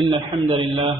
إن الحمد لله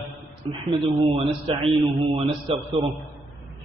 نحمده ونستعينه ونستغفره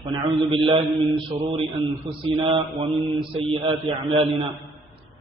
ونعوذ بالله من شرور أنفسنا ومن سيئات أعمالنا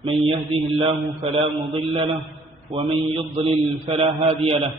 من يهده الله فلا مضل له ومن يضلل فلا هادي له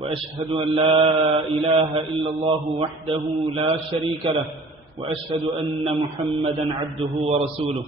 وأشهد أن لا إله إلا الله وحده لا شريك له وأشهد أن محمدا عبده ورسوله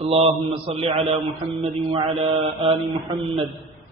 اللهم صل على محمد وعلى آل محمد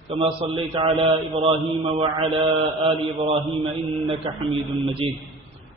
كما صليت على إبراهيم وعلى آل إبراهيم إنك حميد مجيد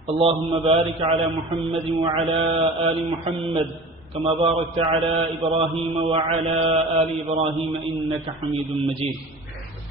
اللهم بارك على محمد وعلى آل محمد كما باركت على إبراهيم وعلى آل إبراهيم إنك حميد مجيد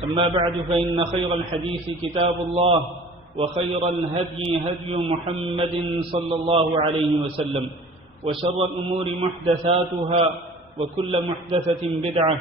أما بعد فإن خير الحديث كتاب الله وخير الهدي هدي محمد صلى الله عليه وسلم وشر الأمور محدثاتها وكل محدثة بدعة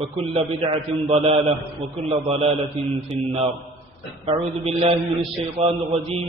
وكل بدعة ضلالة وكل ضلالة في النار. أعوذ بالله من الشيطان الرجيم.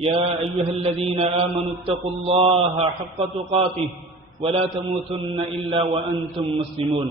يا أيها الذين آمنوا اتقوا الله حق تقاته ولا تموتن إلا وأنتم مسلمون.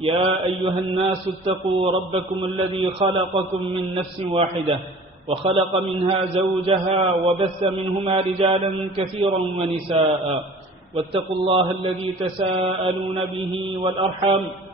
يا أيها الناس اتقوا ربكم الذي خلقكم من نفس واحدة وخلق منها زوجها وبث منهما رجالا كثيرا ونساء واتقوا الله الذي تساءلون به والأرحام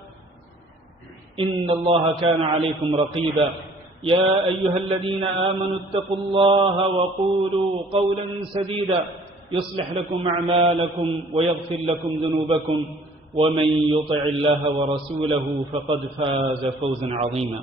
إن الله كان عليكم رقيبا. يا أيها الذين آمنوا اتقوا الله وقولوا قولا سديدا يصلح لكم أعمالكم ويغفر لكم ذنوبكم ومن يطع الله ورسوله فقد فاز فوزا عظيما.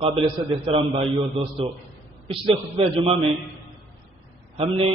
قابل صد احترام بھائیو اور دوستو، پچھلے خطبہ جمعہ میں ہم نے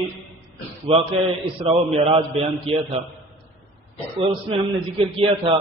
واقعہ اسراء و معراج بیان کیا تھا اور اس میں ہم نے ذکر کیا تھا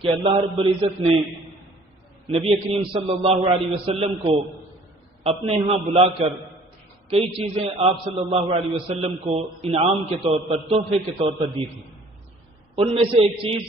کہ اللہ رب العزت نے نبی کریم صلی اللہ علیہ وسلم کو اپنے ہاں بلا کر کئی چیزیں آپ صلی اللہ علیہ وسلم کو انعام کے طور پر، تحفے کے طور پر دی تھی. ان میں سے ایک چیز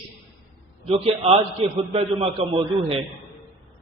جو کہ آج کے خطبہ جمعہ کا موضوع ہے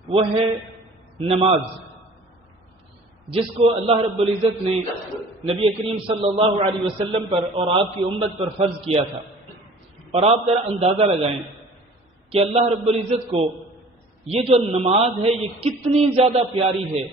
وہ ہے نماز، جس کو اللہ رب العزت نے نبی کریم صلی اللہ علیہ وسلم پر اور آپ کی امت پر فرض کیا تھا. اور آپ ذرا اندازہ لگائیں کہ اللہ رب العزت کو یہ جو نماز ہے یہ کتنی زیادہ پیاری ہے،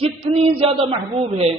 کتنی زیادہ محبوب ہے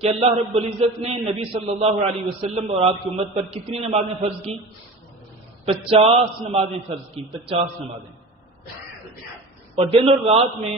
کہ اللہ رب العزت نے نبی صلی اللہ علیہ وسلم اور آپ کی امت پر کتنی نمازیں فرض کی؟ 50 نمازیں فرض کی. 50 نمازیں. اور دن اور رات میں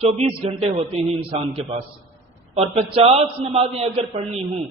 24 گھنٹے ہوتے ہیں انسان کے پاس، اور 50 نمازیں اگر پڑھنی ہوں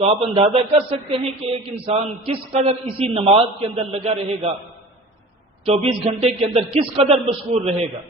تو آپ اندازہ کر سکتے ہیں کہ ایک انسان کس قدر اسی نماز کے اندر لگا رہے گا، 24 گھنٹے کے اندر کس قدر مشغول رہے گا.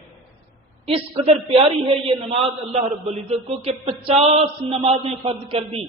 اس قدر پیاری ہے یہ نماز اللہ رب العزت کو کہ 50 نمازیں فرض کر دی.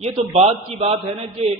یہ تو بعد کی بات ہے نا کہ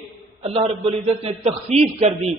اللہ رب العزت نے تخفیف کر دی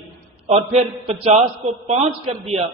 اور پھر 50 کو 5 کر دیا.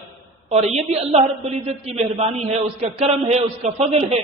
اور یہ بھی اللہ رب العزت کی مہربانی ہے، اس کا کرم ہے، اس کا فضل ہے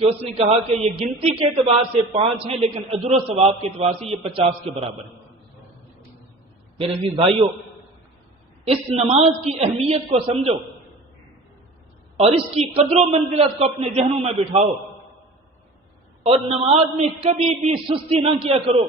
کہ اس نے کہا کہ یہ گنتی کے اعتبار سے 5 ہیں لیکن اجر و ثواب کے اعتبار سے یہ 50 کے برابر ہے. میرے عزیز بھائیو، اس نماز کی اہمیت کو سمجھو اور اس کی قدر و منزلت کو اپنے ذہنوں میں بٹھاؤ، اور نماز میں کبھی بھی سستی نہ کیا کرو،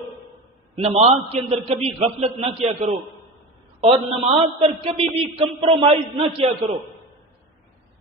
نماز کے اندر کبھی غفلت نہ کیا کرو، اور نماز پر کبھی بھی کمپرومائز نہ کیا کرو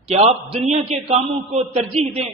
کہ آپ دنیا کے کاموں کو ترجیح دیں،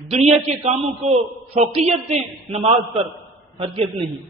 دنیا کے کاموں کو فوقیت دیں نماز پر. ہرگز نہیں.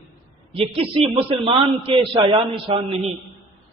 یہ کسی مسلمان کے شایان شان نہیں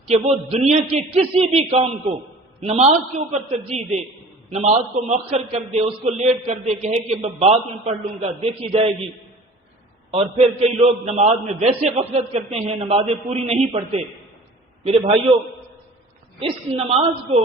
کہ وہ دنیا کے کسی بھی کام کو نماز کے اوپر ترجیح دے، نماز کو مؤخر کر دے، اس کو لیٹ کر دے، کہے کہ میں بعد میں پڑھ لوں گا، دیکھی جائے گی. اور پھر کئی لوگ نماز میں ویسے غفلت کرتے ہیں، نمازیں پوری نہیں پڑھتے. میرے بھائیوں، اس نماز کو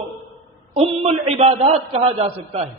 ام العبادات کہا جا سکتا ہے،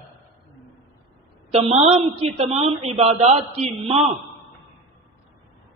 تمام کی تمام عبادات کی ماں.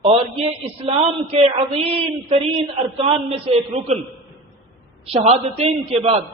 اور یہ اسلام کے عظیم ترین ارکان میں سے ایک رکن، شہادتین کے بعد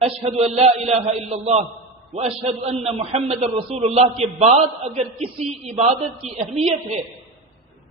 اشہد ان لا الہ الا اللہ و اشہد ان محمد رسول اللہ کے بعد اگر کسی عبادت کی اہمیت ہے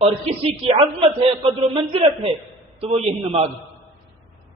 اور کسی کی عظمت ہے، قدر و منزلت ہے، تو وہ یہی نماز ہے.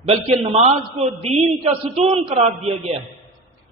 بلکہ نماز کو دین کا ستون قرار دیا گیا ہے.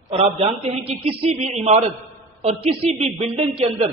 اور آپ جانتے ہیں کہ کسی بھی عمارت اور کسی بھی بلڈنگ کے اندر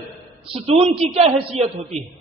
ستون کی کیا حیثیت ہوتی ہے،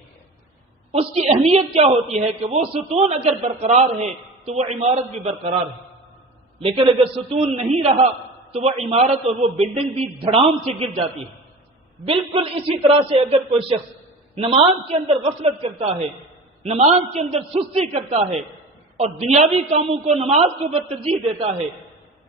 اس کی اہمیت کیا ہوتی ہے کہ وہ ستون اگر برقرار ہے تو وہ عمارت بھی برقرار ہے. لیکن اگر ستون نہیں رہا تو وہ عمارت اور وہ بلڈنگ بھی دھڑام سے گر جاتی ہے۔ بالکل اسی طرح سے اگر کوئی شخص نماز کے اندر غفلت کرتا ہے، نماز کے اندر سستی کرتا ہے اور دنیاوی کاموں کو نماز کو ترجیح دیتا ہے،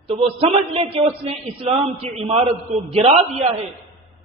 تو وہ سمجھ لے کہ اس نے اسلام کی عمارت کو گرا دیا ہے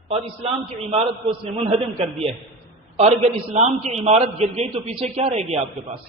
اور اسلام کی عمارت کو اس نے منہدم کر دیا ہے۔ اور اگر اسلام کی عمارت گر گئی تو پیچھے کیا رہ گیا؟ آپ کے پاس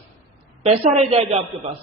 پیسہ رہ جائے گا، آپ کے پاس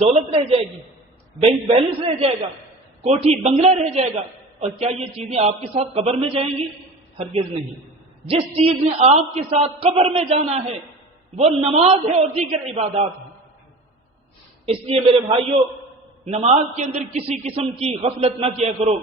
دولت رہ جائے گی، بینک بیلنس رہ جائے گا، کوٹھی بنگلہ رہ جائے گا، اور کیا یہ چیزیں آپ کے ساتھ قبر میں جائیں گی؟ ہرگز نہیں۔ جس چیز نے آپ کے ساتھ قبر میں جانا ہے وہ نماز ہے اور دیگر عبادات ہے۔ اس لیے میرے بھائیوں، نماز کے اندر کسی قسم کی غفلت نہ کیا کرو۔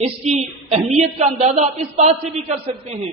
اس کی اہمیت کا اندازہ آپ اس بات سے بھی کر سکتے ہیں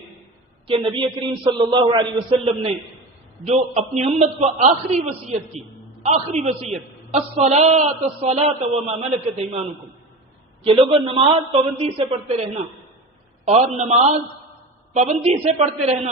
کہ نبی کریم صلی اللہ علیہ وسلم نے جو اپنی امت کو آخری وصیت کی، آخری وصیت، الصلاۃ الصلاۃ وما ملکت ایمانکم، کہ لوگوں نماز پابندی سے پڑھتے رہنا اور نماز پابندی سے پڑھتے رہنا،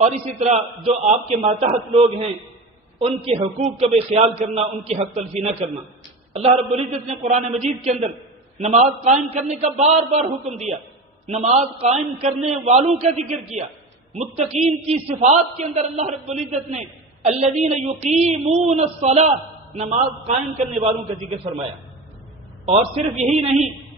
اور اسی طرح جو آپ کے ماتحت لوگ ہیں ان کے حقوق کا بھی خیال کرنا، ان کی حق تلفی نہ کرنا۔ اللہ رب العزت نے قرآن مجید کے اندر نماز قائم کرنے کا بار بار حکم دیا، نماز قائم کرنے والوں کا ذکر کیا۔ متقین کی صفات کے اندر اللہ رب العزت نے الذین یقیمون الصلاۃ، نماز قائم کرنے والوں کا ذکر فرمایا۔ اور صرف یہی نہیں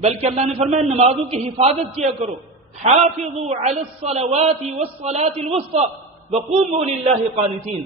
بلکہ اللہ نے فرمایا نمازوں کی حفاظت کیا کرو، حافظوا علی الصلوات والصلاۃ الوسطی وقوموا للہ قانتین،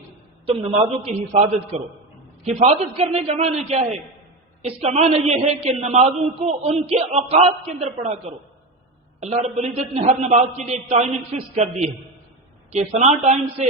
تم نمازوں کی حفاظت کرو۔ حفاظت کرنے کا معنی کیا ہے؟ اس کا معنی یہ ہے کہ نمازوں کو ان کے اوقات کے اندر پڑھا کرو۔ اللہ رب العزت نے ہر نماز کے لیے ایک ٹائمنگ فکس کر دی ہے کہ فلاں ٹائم سے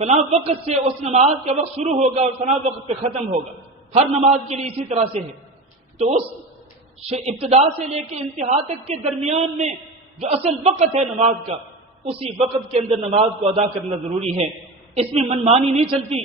فلاں وقت سے اس نماز کا وقت شروع ہوگا اور فلاں وقت پہ ختم ہوگا۔ ہر نماز کے لیے اسی طرح سے ہے۔ تو اس ابتدا سے لے کے انتہا تک کے درمیان میں جو اصل وقت ہے نماز کا، اسی وقت کے اندر نماز کو ادا کرنا ضروری ہے۔ اس میں منمانی نہیں چلتی،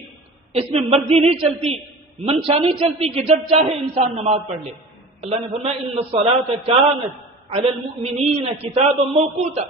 اس میں مرضی نہیں چلتی، منشا نہیں چلتی کہ جب چاہے انسان نماز پڑھ لے۔ اللہ نے فرمایا ان الصلاۃ کانت علی المؤمنین کتابا موقوتا،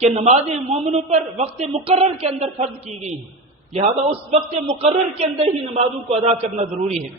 کہ نمازیں مومنوں پر وقت مقرر کے اندر فرض کی گئی ہیں، لہذا اس وقت مقرر کے اندر ہی نمازوں کو ادا کرنا ضروری ہے۔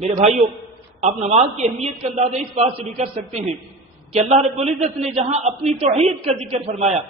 میرے بھائیوں، آپ نماز کی اہمیت کا اندازہ اس بات سے بھی کر سکتے ہیں کہ اللہ رب العزت نے جہاں اپنی توحید کا ذکر فرمایا،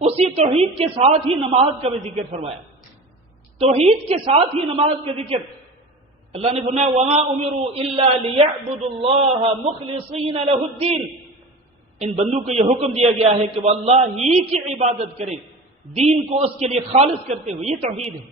اسی توحید کے ساتھ ہی نماز کا بھی ذکر فرمایا۔ توحید کے ساتھ ہی نماز کا ذکر، اللہ نے فرمایا وما امروا الا ليعبدوا الله مخلصين له الدين، ان بندوں کو یہ حکم دیا گیا ہے کہ وہ اللہ ہی کی عبادت کریں، دین کو اس کے لیے خالص کرتے ہوئے۔ یہ توحید ہے،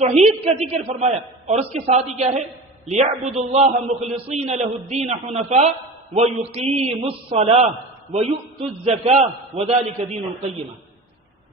توحید کا ذکر فرمایا، اور اس کے ساتھ ہی کیا ہے؟ ليعبدوا الله مخلصين له الدين حنفاء ويقيموا الصلاة ويؤتوا الزكاة وذلك دين القيمة،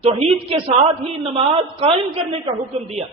توحید کے ساتھ ہی نماز قائم کرنے کا حکم دیا۔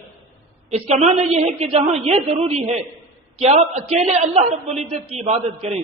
اس کا معنی یہ ہے کہ جہاں یہ ضروری ہے کہ آپ اکیلے اللہ رب العزت کی عبادت کریں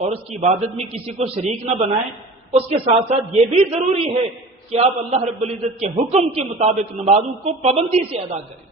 اور اس کی عبادت میں کسی کو شریک نہ بنائیں، اس کے ساتھ ساتھ یہ بھی ضروری ہے کہ آپ اللہ رب العزت کے حکم کے مطابق نمازوں کو پابندی سے ادا کریں،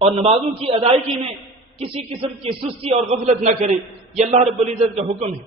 اور نمازوں کی ادائیگی میں کسی قسم کی سستی اور غفلت نہ کریں۔ یہ اللہ رب العزت کا حکم ہے۔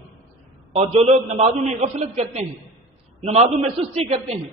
اور جو لوگ نمازوں میں غفلت کرتے ہیں، نمازوں میں سستی کرتے ہیں،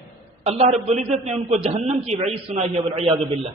اللہ رب العزت نے ان کو جہنم کی وعید سنائی ہے والعیاذ باللہ۔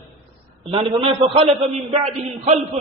اللہ نے فرمایا فخلف من بعدهم خلف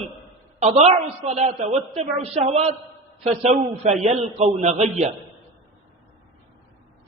اضاعوا الصلاة واتبعوا الشهوات فسوف يلقون غیا،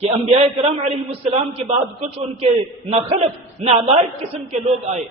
کہ انبیاء کرام علیہ السلام کے بعد کچھ ان کے ناخلف نالائق قسم کے لوگ آئے۔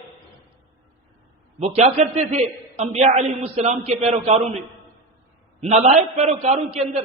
وہ کیا کرتے تھے؟ انبیاء علیہ السلام کے پیروکاروں میں، نالائق پیروکاروں کے اندر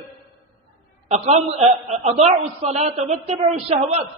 اضاعوا الصلاة واتبعوا الشهوات،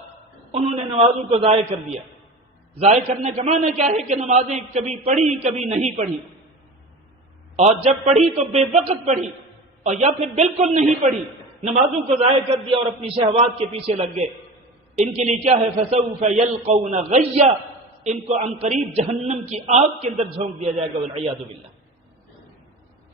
انہوں نے نمازوں کو ضائع کر دیا۔ ضائع کرنے کا معنی کیا ہے کہ نمازیں کبھی پڑھی کبھی نہیں پڑھی، اور جب پڑھی تو بے وقت پڑھی، اور یا پھر بالکل نہیں پڑھی، نمازوں کو ضائع کر دیا اور اپنی شہوات کے پیچھے لگ گئے۔ ان کے لیے کیا ہے؟ فسوف یلقون غیا، ان کو عنقریب جہنم کی آگ کے اندر جھونک دیا جائے گا والعیاذ باللہ۔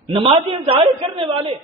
نمازیں ضائع کرنے والے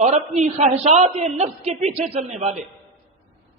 اور اپنی خواہشات نفس کے پیچھے چلنے والے،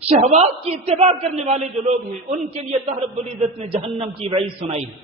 شہوات کی اتباع کرنے والے جو لوگ ہیں، ان کے لیے اللہ رب العزت نے جہنم کی وعید سنائی ہے۔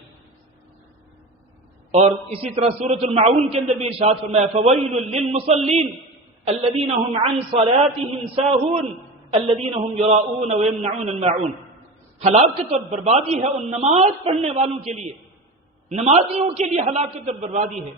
اور اسی طرح سورۃ المعون کے اندر بھی ارشاد فرمایا فویل للمصلین الذین هم عن صلاتهم ساہون الذین هم یراؤون ویمنعون الماعون، ہلاکت اور بربادی ہے ان نماز پڑھنے والوں کے لیے، نمازیوں کے لیے ہلاکت اور بربادی ہے۔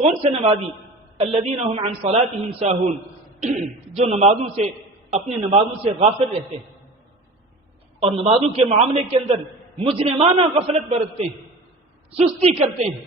کون سے نمازی؟ الذین هم عن صلاتهم ساہون، جو نمازوں سے اپنی نمازوں سے غافل رہتے ہیں اور نمازوں کے معاملے کے اندر مجرمانہ غفلت برتتے ہیں، سستی کرتے ہیں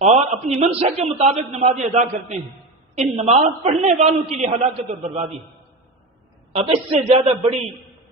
اور اپنی منشا کے مطابق نمازیں ادا کرتے ہیں. ان نماز پڑھنے والوں کے لیے ہلاکت اور بربادی ہے. اب اس سے زیادہ بڑی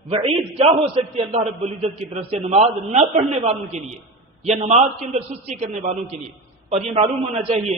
وعید کیا ہو سکتی ہے اللہ رب العزت کی طرف سے نماز نہ پڑھنے والوں کے لیے یا نماز کے اندر سستی کرنے والوں کے لیے؟ اور یہ معلوم ہونا چاہیے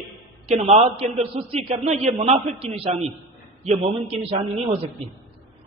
کہ نماز کے اندر سستی کرنا یہ منافق کی نشانی ہے، یہ مومن کی نشانی نہیں ہو سکتی.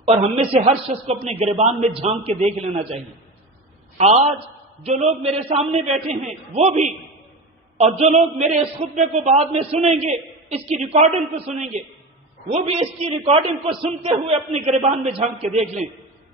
اور ہم میں سے ہر شخص کو اپنے گریبان میں جھانک کے دیکھ لینا چاہیے. آج جو لوگ میرے سامنے بیٹھے ہیں وہ بھی، اور جو لوگ میرے اس خطبے کو بعد میں سنیں گے، اس کی ریکارڈنگ کو سنیں گے، وہ بھی اس کی ریکارڈنگ کو سنتے ہوئے اپنے گریبان میں جھانک کے دیکھ لیں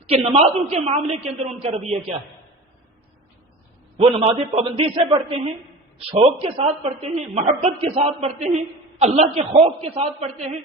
کہ نمازوں کے معاملے کے اندر ان کا رویہ کیا ہے. وہ نمازیں پابندی سے پڑھتے ہیں، شوق کے ساتھ پڑھتے ہیں، محبت کے ساتھ پڑھتے ہیں، اللہ کے خوف کے ساتھ پڑھتے ہیں،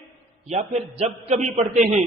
یا پھر جب کبھی پڑھتے ہیں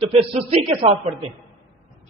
تو پھر سستی کے ساتھ پڑھتے ہیں.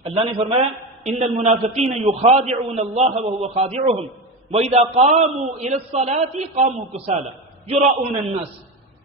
اللہ نے فرمایا ان المنافقین یخادعون اللہ وهو خادعهم واذا قاموا الى الصلاة قاموا كسالى یراؤون الناس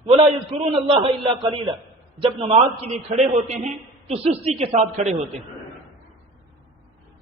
ولا یذکرون اللہ الا قلیلا. جب نماز کے لیے کھڑے ہوتے ہیں تو سستی کے ساتھ کھڑے ہوتے ہیں،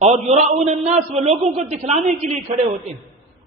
اور یراؤون الناس وہ لوگوں کو دکھلانے کے لیے کھڑے ہوتے ہیں،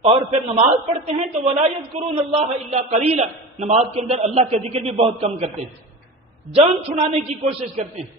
اور پھر نماز پڑھتے ہیں تو ولا یذکرون اللہ الا قلیلا، نماز کے اندر اللہ کا ذکر بھی بہت کم کرتے ہیں، جان چھڑانے کی کوشش کرتے ہیں.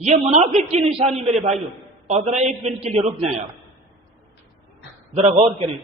یہ منافق کی نشانی میرے بھائیوں. اور ذرا ایک منٹ کے لیے رک جائیں، آپ ذرا غور کریں.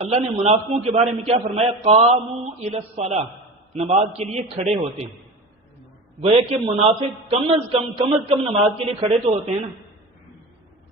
اللہ نے منافقوں کے بارے میں کیا فرمایا؟ قاموا الی الصلاۃ، نماز کے لیے کھڑے ہوتے ہیں. گویا کہ منافق کم از کم نماز کے لیے کھڑے تو ہوتے ہیں نا،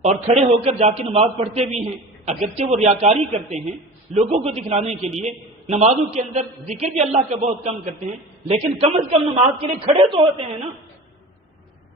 اور کھڑے ہو کر جا کے نماز پڑھتے بھی ہیں. اگرچہ وہ ریاکاری کرتے ہیں لوگوں کو دکھلانے کے لیے، نمازوں کے اندر ذکر بھی اللہ کا بہت کم کرتے ہیں، لیکن کم از کم نماز کے لیے کھڑے تو ہوتے ہیں نا.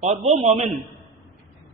اور وہ مومن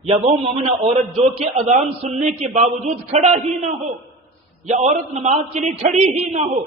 یا وہ مومنہ عورت جو کہ اذان سننے کے باوجود کھڑا ہی نہ ہو، یا عورت نماز کے لیے کھڑی ہی نہ ہو،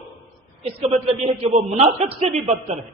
اس کا مطلب یہ ہے کہ وہ منافق سے بھی بدتر ہے.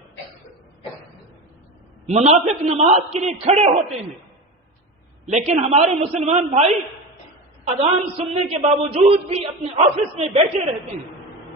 منافق نماز کے لیے کھڑے ہوتے ہیں، لیکن ہمارے مسلمان بھائی اذان سننے کے باوجود بھی اپنے آفس میں بیٹھے رہتے ہیں،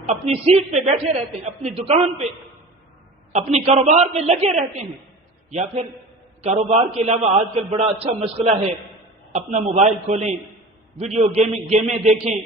اپنی سیٹ پہ بیٹھے رہتے ہیں، اپنی دکان پہ، اپنے کاروبار میں لگے رہتے ہیں. یا پھر کاروبار کے علاوہ آج کل بڑا اچھا مشغلہ ہے، اپنا موبائل کھولیں، ویڈیو گیمیں دیکھیں،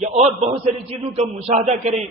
یا اور بہت ساری چیزوں کا مشاہدہ کریں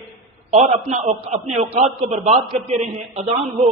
اور اپنے اوقات کو برباد کرتے رہیں. اذان ہو،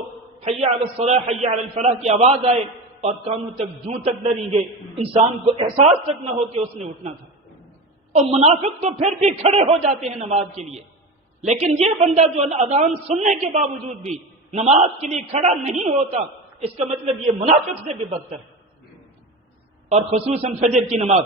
حی علی الصلاۃ حی علی الفلاح کی آواز آئے اور کانوں تک جوں تک نہ رینگے، انسان کو احساس تک نہ ہو کہ اس نے اٹھنا تھا. اور منافق تو پھر بھی کھڑے ہو جاتے ہیں نماز کے لیے، لیکن یہ بندہ جو اذان سننے کے باوجود بھی نماز کے لیے کھڑا نہیں ہوتا، اس کا مطلب یہ منافق سے بھی بدتر ہے. اور خصوصاً فجر کی نماز،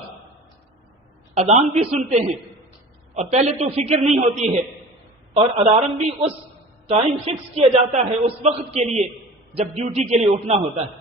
اذان بھی سنتے ہیں اور پہلے تو فکر نہیں ہوتی ہے، اور الارم بھی اس ٹائم فکس کیا جاتا ہے اس وقت کے لیے جب ڈیوٹی کے لیے اٹھنا ہوتا ہے.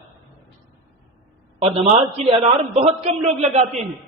اور نماز کے لیے الارم بہت کم لوگ لگاتے ہیں،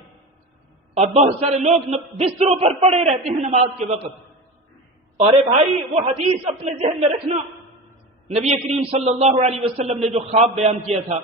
اور بہت سارے لوگ بستروں پر پڑے رہتے ہیں نماز کے وقت. اور اے بھائی وہ حدیث اپنے ذہن میں رکھنا، نبی کریم صلی اللہ علیہ وسلم نے جو خواب بیان کیا تھا،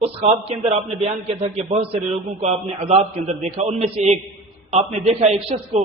اس خواب کے اندر آپ نے بیان کیا تھا کہ بہت سارے لوگوں کو آپ نے عذاب کے اندر دیکھا. ان میں سے ایک آپ نے دیکھا، ایک شخص کو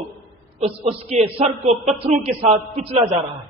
اس کے سر کو پتھروں کے ساتھ کچلا جا رہا ہے،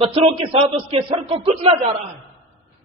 پتھروں کے ساتھ اس کے سر کو کچلا جا رہا ہے.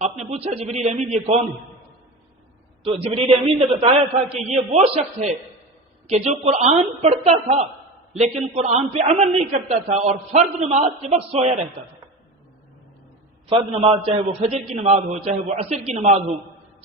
آپ نے پوچھا جبریل امین یہ کون ہے؟ تو جبریل امین نے بتایا تھا کہ یہ وہ شخص ہے کہ جو قرآن پڑھتا تھا لیکن قرآن پہ عمل نہیں کرتا تھا، اور فرض نماز کے وقت سویا رہتا تھا. فرض نماز چاہے وہ فجر کی نماز ہو، چاہے وہ عصر کی نماز ہو،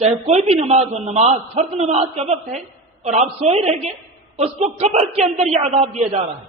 چاہے کوئی بھی نماز ہو، نماز فرض نماز کا وقت ہے اور آپ سوئے رہ گئے، اس کو قبر کے اندر یہ عذاب دیا جا رہا ہے.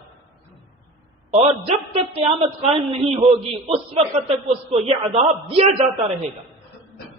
اور جب تک قیامت قائم نہیں ہوگی اس وقت تک اس کو یہ عذاب دیا جاتا رہے گا،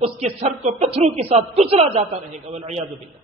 اس کے سر کو پتھروں کے ساتھ کچلا جاتا رہے گا. والعیاذ باللہ.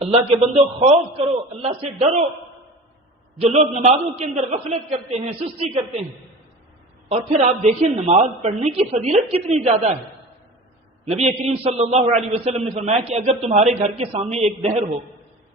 اللہ کے بندو خوف کرو، اللہ سے ڈرو. جو لوگ نمازوں کے اندر غفلت کرتے ہیں، سستی کرتے ہیں، اور پھر آپ دیکھیں نماز پڑھنے کی فضیلت کتنی زیادہ ہے. نبی کریم صلی اللہ علیہ وسلم نے فرمایا کہ اگر تمہارے گھر کے سامنے ایک نہر ہو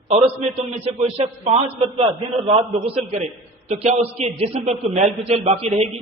اور اس میں تم میں سے کوئی شخص 5 مرتبہ دن اور رات میں غسل کرے تو کیا اس کے جسم پر کوئی میل کچیل باقی رہے گی؟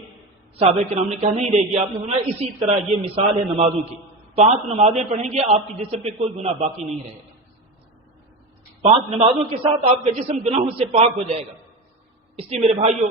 صحابہ کرام نے کہا نہیں رہے گی. آپ نے فرمایا اسی طرح یہ مثال ہے نمازوں کی. 5 نمازیں پڑھیں گے آپ کے جسم پہ کوئی گناہ باقی نہیں رہے گا. 5 نمازوں کے ساتھ آپ کا جسم گناہوں سے پاک ہو جائے گا. اس لیے میرے بھائیوں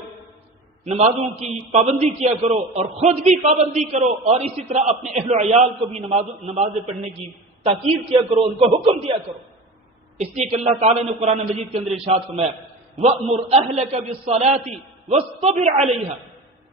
نمازوں کی پابندی کیا کرو اور خود بھی پابندی کرو، اور اسی طرح اپنے اہل و عیال کو بھی نمازیں پڑھنے کی تاکید کیا کرو، ان کو حکم دیا کرو۔ اس لیے کہ اللہ تعالیٰ نے قرآن مجید کے اندر ارشاد فرمایا وَأْمُرْ أَهْلَكَ بِالصَّلَاةِ وَاصْطَبِرْ عَلَيْهَا،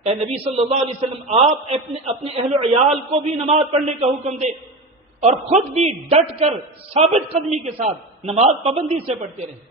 اے نبی صلی اللہ علیہ وسلم آپ اپنے اہل و عیال کو بھی نماز پڑھنے کا حکم دے اور خود بھی ڈٹ کر ثابت قدمی کے ساتھ نماز پابندی سے پڑھتے رہیں۔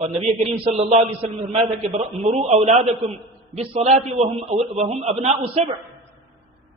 اور نبی کریم صلی اللہ علیہ وسلم نے فرمایا تھا کہ مُرُوا أَوْلَادَكُمْ بِالصَّلَاةِ وَهُمْ أَبْنَاءُ سَبْعٍ،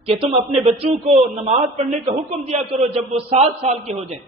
کہ تم اپنے بچوں کو نماز پڑھنے کا حکم دیا کرو جب وہ 7 سال کے ہو جائیں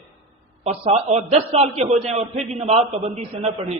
اور 10 سال کے ہو جائیں اور پھر بھی نماز پابندی سے نہ پڑھیں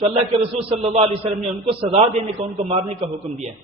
تو اللہ کے رسول صلی اللہ علیہ وسلم نے ان کو سزا دینے کا، ان کو مارنے کا حکم دیا ہے۔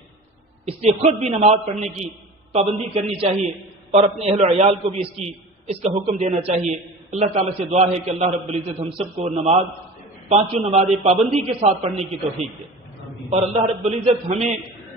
اس لیے خود بھی نماز پڑھنے کی پابندی کرنی چاہیے اور اپنے اہل و عیال کو بھی اس کا حکم دینا چاہیے۔ اللہ تعالیٰ سے دعا ہے کہ اللہ رب العزت ہم سب کو پانچوں نمازیں پابندی کے ساتھ پڑھنے کی توفیق دے، اور اللہ رب العزت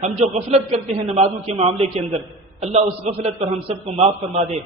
ہم جو غفلت کرتے ہیں نمازوں کے معاملے کے اندر، اللہ اس غفلت پر ہم سب کو معاف فرما دے،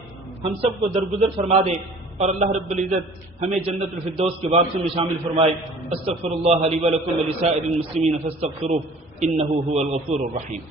ہم سب کو درگزر فرما دے، اور اللہ رب العزت ہمیں جنت الفردوس کے وارثوں میں شامل فرمائے۔ استغفر اللہ لی ولکم ولسائر المسلمین فاستغفروہ انہ هو الغفور الرحیم۔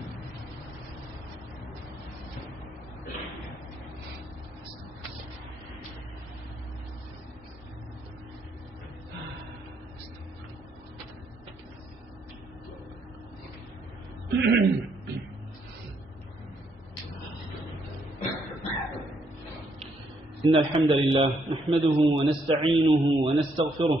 إن الحمد لله نحمده ونستعينه ونستغفره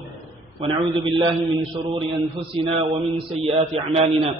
ونعوذ بالله من شرور أنفسنا ومن سيئات أعمالنا،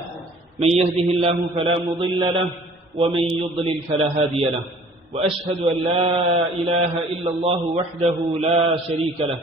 من يهده الله فلا مضل له ومن يضلل فلا هادي له، وأشهد أن لا إله إلا الله وحده لا شريك له،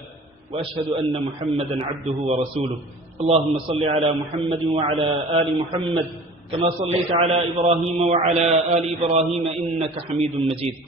وأشهد أن محمدا عبده ورسوله۔ اللهم صل على محمد وعلى آل محمد كما صليت على إبراهيم وعلى آل إبراهيم إنك حميد مجيد۔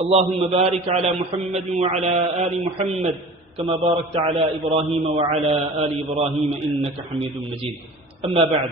اللهم بارك على محمد وعلى آل محمد كما باركت على إبراهيم وعلى آل إبراهيم إنك حميد مجيد۔ اما بعد،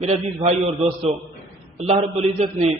میرے عزیز بھائی اور دوستو، اللہ رب العزت نے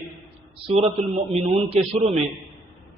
سورۃ المؤمنون کے شروع میں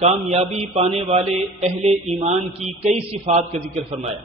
کامیابی پانے والے اہل ایمان کی کئی صفات کا ذکر فرمایا۔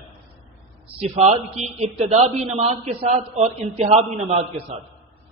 صفات کی ابتدا بھی نماز کے ساتھ اور انتہا بھی نماز کے ساتھ،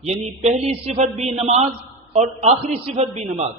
یعنی پہلی صفت بھی نماز اور آخری صفت بھی نماز۔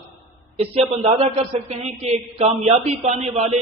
اس سے آپ اندازہ کر سکتے ہیں کہ کامیابی پانے والے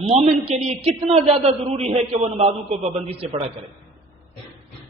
مومن کے لیے کتنا زیادہ ضروری ہے کہ وہ نمازوں کو پابندی سے پڑھا کرے۔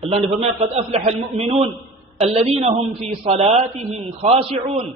اللہ نے فرمایا قد افلح المؤمنون الذین هم فی صلاتهم خاشعون،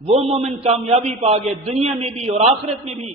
وہ مومن کامیابی پا گئے دنیا میں بھی اور آخرت میں بھی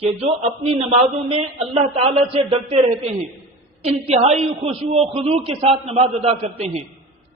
کہ جو اپنی نمازوں میں اللہ تعالی سے ڈرتے رہتے ہیں، انتہائی خشوع و خضوع کے ساتھ نماز ادا کرتے ہیں،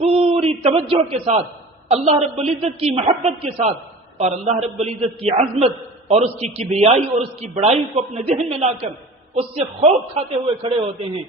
پوری توجہ کے ساتھ، اللہ رب العزت کی محبت کے ساتھ، اور اللہ رب العزت کی عظمت اور اس کی کبریائی اور اس کی بڑائی کو اپنے ذہن میں لا کر اس سے خوف کھاتے ہوئے کھڑے ہوتے ہیں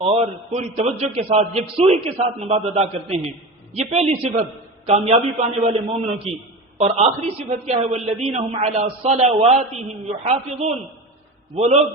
اور پوری توجہ کے ساتھ یکسوئی کے ساتھ نماز ادا کرتے ہیں۔ یہ پہلی صفت کامیابی پانے والے مومنوں کی۔ اور آخری صفت کیا ہے؟ والذین هم علی صلواتهم یحافظون، وہ لوگ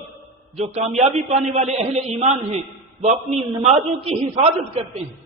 جو کامیابی پانے والے اہل ایمان ہیں وہ اپنی نمازوں کی حفاظت کرتے ہیں،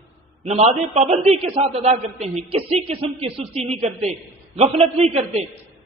نمازیں پابندی کے ساتھ ادا کرتے ہیں، کسی قسم کی سستی نہیں کرتے، غفلت نہیں کرتے۔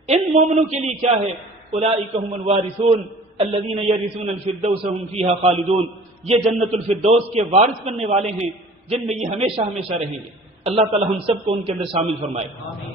ان مومنوں کے لیے کیا ہے؟ اولئک هم الوارثون الذین یرثون الفردوس هم فیہا خالدون، یہ جنت الفردوس کے وارث بننے والے ہیں جن میں یہ ہمیشہ ہمیشہ رہیں گے۔ اللہ تعالی ہم سب کو ان کے اندر شامل فرمائے۔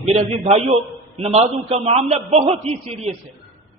میرے عزیز بھائیوں، نمازوں کا معاملہ بہت ہی سیریس ہے،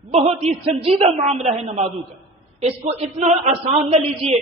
بہت ہی سنجیدہ معاملہ ہے نمازوں کا۔ اس کو اتنا آسان نہ لیجئے،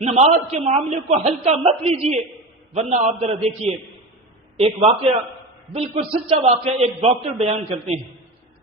نماز کے معاملے کو ہلکا مت لیجئے، ورنہ آپ ذرا دیکھیے ایک واقعہ، بالکل سچا واقعہ ایک ڈاکٹر بیان کرتے ہیں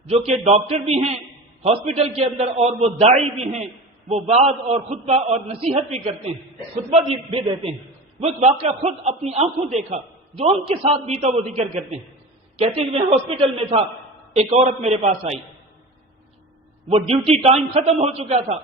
جو کہ ڈاکٹر بھی ہیں ہاسپٹل کے اندر اور وہ داعی بھی ہیں، وہ وعظ اور خطبہ اور نصیحت بھی کرتے ہیں، خطبہ بھی دیتے ہیں۔ وہ ایک واقعہ خود اپنی آنکھوں دیکھا جو ان کے ساتھ بیتا وہ ذکر کرتے ہیں۔ کہتے ہیں کہ میں ہاسپٹل میں تھا، ایک عورت میرے پاس آئی، وہ ڈیوٹی ٹائم ختم ہو چکا تھا۔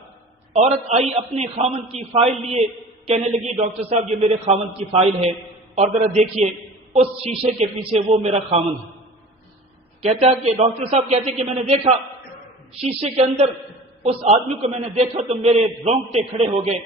عورت آئی اپنے خاوند کی فائل لیے، کہنے لگی ڈاکٹر صاحب یہ میرے خاوند کی فائل ہے اور ذرا دیکھیے اس شیشے کے پیچھے وہ میرا خاوند ہے۔ کہتا ہے کہ ڈاکٹر صاحب کہتے کہ میں نے دیکھا شیشے کے اندر اس آدمی کو، میں نے دیکھا تو میرے رونگٹے کھڑے ہو گئے۔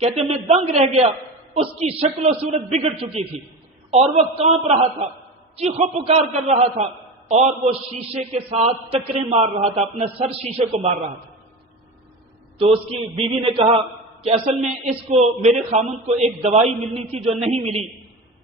کہتے میں دنگ رہ گیا، اس کی شکل و صورت بگڑ چکی تھی اور وہ کانپ رہا تھا، چیخو پکار کر رہا تھا اور وہ شیشے کے ساتھ ٹکرے مار رہا تھا، اپنا سر شیشے کو مار رہا تھا۔ تو اس کی بیوی نے کہا کہ اصل میں اس کو میرے خامند کو ایک دوائی ملنی تھی جو نہیں ملی،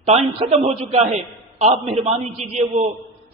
ٹائم ختم ہو چکا ہے، آپ مہربانی کیجئے وہ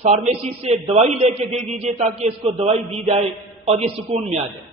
فارمیسی سے دوائی لے کے دے دیجئے تاکہ اس کو دوائی دی جائے اور یہ سکون میں آ جائے۔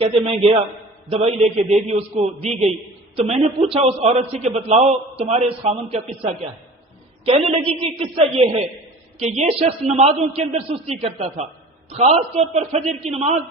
کہتے میں گیا، دوائی لے کے دے دی، اس کو دی گئی، تو میں نے پوچھا اس عورت سے کہ بتلاؤ تمہارے اس خامند کا قصہ کیا ہے؟ کہنے لگی کہ قصہ یہ ہے کہ یہ شخص نمازوں کے اندر سستی کرتا تھا، خاص طور پر فجر کی نماز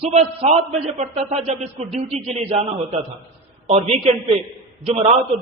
صبح 7 بجے پڑھتا تھا جب اس کو ڈیوٹی کے لیے جانا ہوتا تھا، اور ویکنڈ پہ جمعرات اور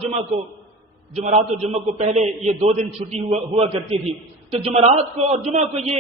جمعہ کو پہلے یہ 2 دن چھٹی ہوا کرتی تھی، تو جمعرات کو اور جمعہ کو یہ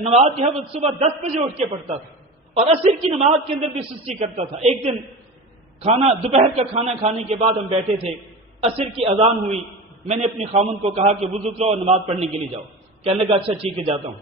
نماز جو ہے وہ صبح 10 بجے اٹھ کے پڑھتا تھا، اور عصر کی نماز کے اندر بھی سستی کرتا تھا۔ ایک دن دوپہر کا کھانا کھانے کے بعد ہم بیٹھے تھے، عصر کی اذان ہوئی، میں نے اپنی خامن کو کہا کہ وضو کرو اور نماز پڑھنے کے لیے جاؤ۔ کہنے لگا اچھا ٹھیک ہے جاتا ہوں۔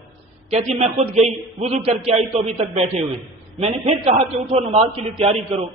کہتی میں خود گئی، وضو کر کے آئی تو ابھی تک بیٹھے ہوئے ہیں۔ میں نے پھر کہا کہ اٹھو نماز کے لیے تیاری کرو۔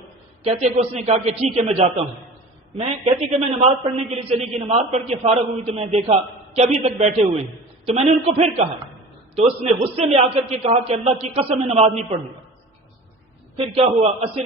کہتے کہ اس نے کہا کہ ٹھیک ہے میں جاتا ہوں۔ کہتی کہ میں نماز پڑھنے کے لیے چلی گئی، نماز پڑھ کے فارغ ہوئی تو میں نے دیکھا کہ ابھی تک بیٹھے ہوئے ہیں، تو میں نے ان کو پھر کہا، تو اس نے غصے میں آ کر کے کہا کہ اللہ کی قسم میں نماز نہیں پڑھوں گا۔ پھر کیا ہوا، عصر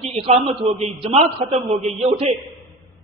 کی اقامت ہو گئی، جماعت ختم ہو گئی، یہ اٹھے،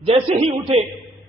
جیسے ہی اٹھے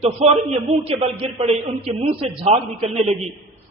تو فوراً یہ منہ کے بل گر پڑے، ان کے منہ سے جھاگ نکلنے لگی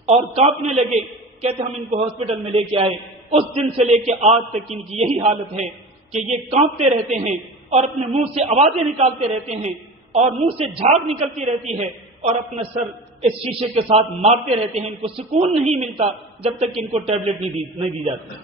اور کانپنے لگے۔ کہتے ہم ان کو ہاسپٹل میں لے کے آئے، اس دن سے لے کے آج تک ان کی یہی حالت ہے کہ یہ کانپتے رہتے ہیں اور اپنے منہ سے آوازیں نکالتے رہتے ہیں اور منہ سے جھاگ نکلتی رہتی ہے اور اپنا سر اس شیشے کے ساتھ مارتے رہتے ہیں۔ ان کو سکون نہیں ملتا جب تک ان کو ٹیبلٹ نہیں دی جاتی۔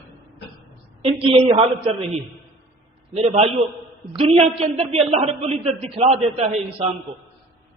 ان کی یہی حالت چل رہی ہے۔ میرے بھائیوں، دنیا کے اندر بھی اللہ رب العزت دکھلا دیتا ہے انسان کو،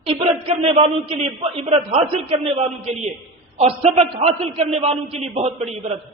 عبرت کرنے والوں کے لیے، عبرت حاصل کرنے والوں کے لیے اور سبق حاصل کرنے والوں کے لیے بہت بڑی عبرت ہے۔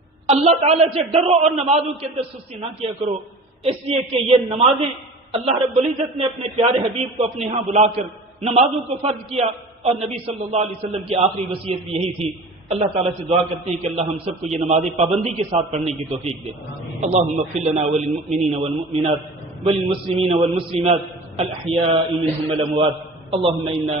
اللہ تعالیٰ سے ڈرو اور نمازوں کے اندر سستی نہ کیا کرو، اس لیے کہ یہ نمازیں اللہ رب العزت نے اپنے پیارے حبیب کو اپنے ہاں بلا کر نمازوں کو فرض کیا، اور نبی صلی اللہ علیہ وسلم کی آخری وصیت بھی یہی تھی۔ اللہ تعالیٰ سے دعا کرتے ہیں کہ اللہ ہم سب کو یہ نمازیں پابندی کے ساتھ پڑھنے کی توفیق دے۔ اللہم اغفر لنا وللمؤمنین والمؤمنات وللمسلمین والمسلمات الاحیاء منهم والاموات۔ اللهم انا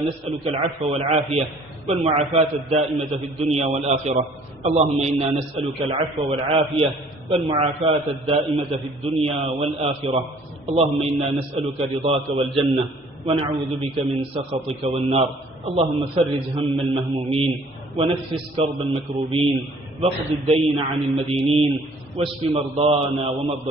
نسألك العفو والعافية والمعافاة الدائمة في الدنيا والآخرة۔ اللهم انا نسألك العفو والعافية والمعافاة الدائمة في الدنيا والآخرة۔ اللهم انا نسألك رضاك والجنة ونعوذ بك من سخطك والنار۔ اللهم فرج هم المهمومين ونفس كرب المكروبين واقض الدين عن المدينين واشف مرضانا ومرضى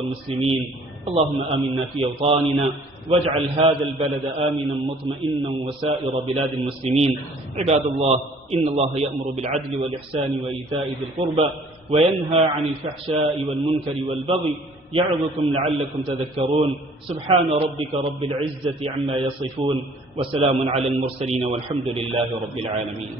المسلمين۔ اللهم آمنا في أوطاننا واجعل هذا البلد آمنا مطمئنا وسائر بلاد المسلمين۔ عباد الله، إن الله يأمر بالعدل والإحسان وإيتاء ذي القربى وينهى عن الفحشاء والمنكر والبغي يعظكم لعلكم تذكرون۔ سبحان ربك رب العزة عما يصفون وسلام على المرسلين والحمد لله رب العالمين۔